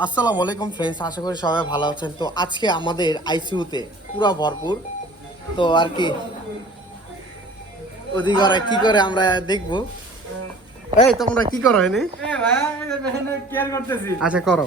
আসসালামু আলাইকুম ফ্রেন্ডস, আশা করি সবাই ভালো আছেন। তো আজকে আমাদের আইসিইউতে পুরো ভরপুর। তো আর কি ওদিকে ওরা কি করে আমরা দেখবো। এই তোমরা কি করো এনে? আচ্ছা করো।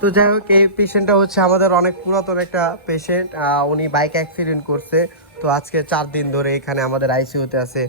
তো যাই হোক, এই পেশেন্টটা হচ্ছে আমাদের অনেক পুরাতন একটা পেশেন্ট। উনি বাইক অ্যাক্সিডেন্ট করছে। তো আজকে 4 দিন ধরে এখানে আমাদের আইসিইউতে আছে।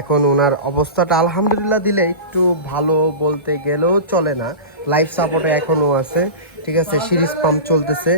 এখন ওনার অবস্থাটা আলহামদুলিল্লাহ দিলে একটু ভালো বলতে গেলেও চলে না। লাইফ সাপোর্টে এখনও আছে, ঠিক আছে। সিরিজ পাম্প চলতেছে,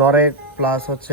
নরেট প্লাস হচ্ছে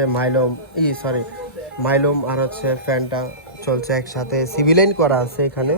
মাইলোম আর হচ্ছে ফ্যানটা চলছে একসাথে। সিভিলাইন করা আছে এখানে,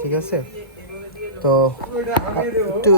ঠিক আছে। তো একটু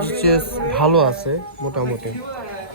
বিশেষ ভালো আছে মোটামুটি।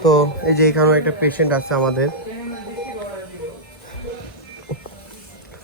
তো এই যে এখানেও একটা পেশেন্ট আছে আমাদের।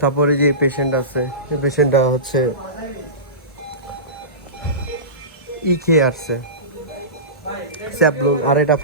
তারপরে যে পেশেন্ট আছে, এই পেশেন্টটা হচ্ছে খেয়ে আসছে স্যাবলুন, আর এটা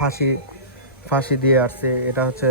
ফাঁসি দিয়ে আসছে। এটা হচ্ছে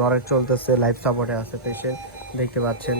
নরেট চলতেছে, লাইফ সাপোর্টে আছে পেশেন্ট, দেখতে পাচ্ছেন।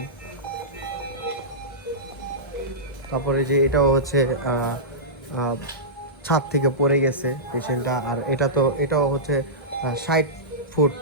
তারপরে যে এটাও হচ্ছে ছাদ থেকে পড়ে গেছে পেশেন্টটা। আর এটাও হচ্ছে 60 ফুট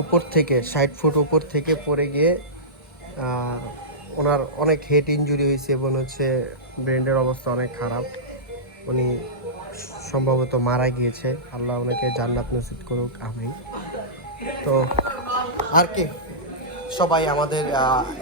উপর থেকে, 60 ফুট উপর থেকে পড়ে গিয়ে ওনার অনেক হেড ইনজুরি হয়েছে এবং হচ্ছে ব্রেনের অবস্থা অনেক খারাপ। উনি সম্ভবত মারা গিয়েছে। আল্লাহ ওনাকে জান্নাত নসিব করুক, আমিন। তো আর কি, সবাই আমাদের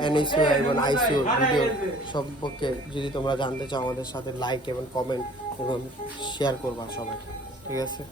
এনএসইউ এবং আইসিইউ ভিডিও সম্পর্কে যদি তোমরা জানতে চাও, আমাদের সাথে লাইক এবং কমেন্ট এবং শেয়ার করবা সবাই, ঠিক আছে।